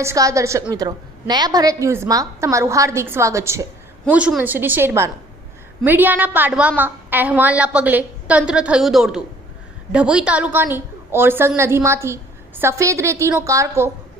નમસ્કાર દર્શક મિત્રો, નયા ભારત ન્યૂઝમાં તમારું હાર્દિક સ્વાગત છે। હું છું મનસુરી શેરબાનુ। મીડિયાના પાડવામાં અહેવાલના પગલે તંત્ર થયું દોડતું। ડભોઈ તાલુકાની ઓરસંગ નદીમાંથી સફેદ રેતીનો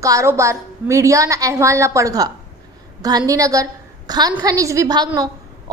કારોબાર મીડિયાના અહેવાલના પડઘા। ગાંધીનગર ખાન ખનીજ વિભાગનો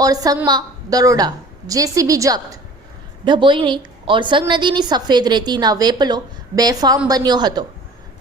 ઓરસંગમાં દરોડા, જેસીબી જપ્ત। ડભોઈની ઓરસંગ નદીની સફેદ રેતીના વેપલો બેફામ બન્યો હતો।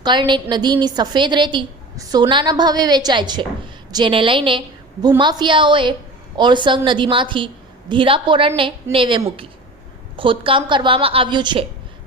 કર્ણેટ નદીની સફેદ રેતી સોનાના ભાવે વેચાય છે, જેને લઈને ભૂમાફિયાઓએ ઓરસંગ નદીમાંથી ધીરાપોરણને નેવે મૂકી ખોદકામ કરવામાં આવ્યું છે।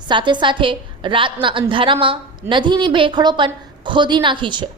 સાથે સાથે રાતના અંધારામાં નદીની ભેખડો પણ ખોદી નાખી છે।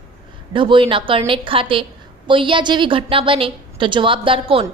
ડભોઈના કર્ણેટ ખાતે પોઈયા જેવી ઘટના બને તો જવાબદાર કોણ?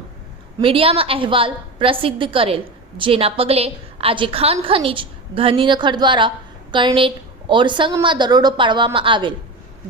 મીડિયામાં અહેવાલ પ્રસિદ્ધ કરેલ, જેના પગલે આજે ખાન ખનીજ ગાંધીનગર દ્વારા કર્ણેટ ઓરસંગમાં દરોડો પાડવામાં આવેલ,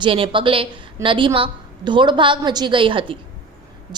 જેને પગલે નદીમાં ધોળભાગ મચી ગઈ હતી,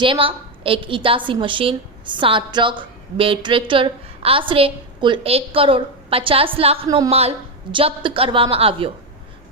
જેમાં એક ઇતાસી મશીન, 7 ટ્રક, 2 ટ્રેક્ટર, આશરે કુલ 1,50,00,000નો માલ જપ્ત કરવામાં આવ્યો।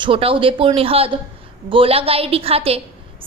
છોટાઉદેપુરની હદ ગોલાગાયડી ખાતે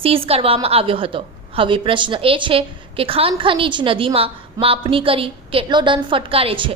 સીઝ કરવામાં આવ્યો હતો। હવે પ્રશ્ન એ છે કે ખાન ખનીજ નદીમાં માપણી કરી કેટલો દંડ ફટકારે છે,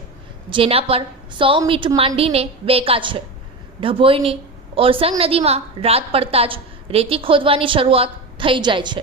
જેના પર 100 મીટ માંડીને બેકા છે। ડભોઈની ઓરસંગ નદીમાં રાત પડતા જ રેતી ખોદવાની શરૂઆત થઈ જાય છે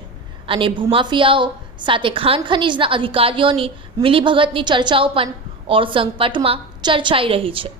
અને ભૂમાફિયાઓ સાથે ખાન ખનીજના અધિકારીઓની મિલીભગતની ચર્ચાઓ પણ ઓરસંગ પટમાં ચર્ચાઈ રહી છે।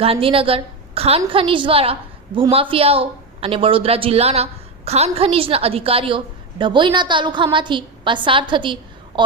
ગાંધીનગર ખાન ખનીજ દ્વારા ભૂમાફિયાઓ અને વડોદરા જિલ્લાના ખાન ખનીજના અધિકારીઓ ડભોઈના તાલુકામાંથી પસાર થતી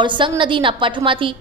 ઓરસંગ નદીના પટમાંથી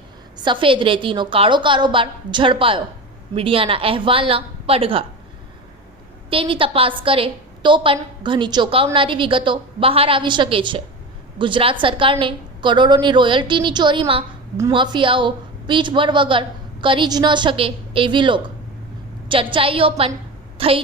સફેદ રેતીનો કારોબાર ઝડપાયો। મીડિયાના અહેવાલના પડઘા તેની તપાસ કરે તો પણ ઘણી ચોંકાવનારી વિગતો બહાર આવી શકે છે। ગુજરાત સરકારને કરોડોની રોયલ્ટીની ચોરીમાં ભૂમાફિયાઓ પીઠબળ વગર કરી જ ન શકે એવી ચર્ચાઈઓ પણ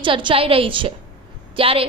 ચર્ચાઈ રહી છે। ત્યારે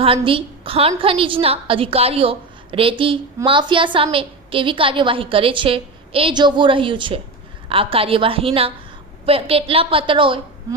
ગાંધી ખાન ખનીજના અધિકારીઓ રેતી માફિયા સામે કેવી કાર્યવાહી કરે છે એ જોવું રહ્યું છે। આ કાર્યવાહીના કેટલા પત્રો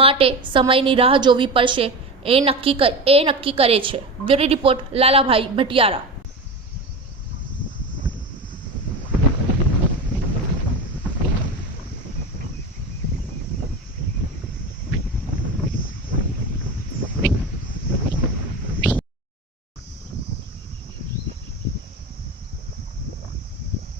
માટે સમયની રાહ જોવી પડશે એ નક્કી કરે છે। Bureau report Lalabhai Bhatiyara.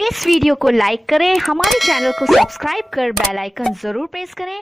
इस वीडियो को लाइक करें, हमारे चैनल को सब्सक्राइब कर बेल आइकन जरूर प्रेस करें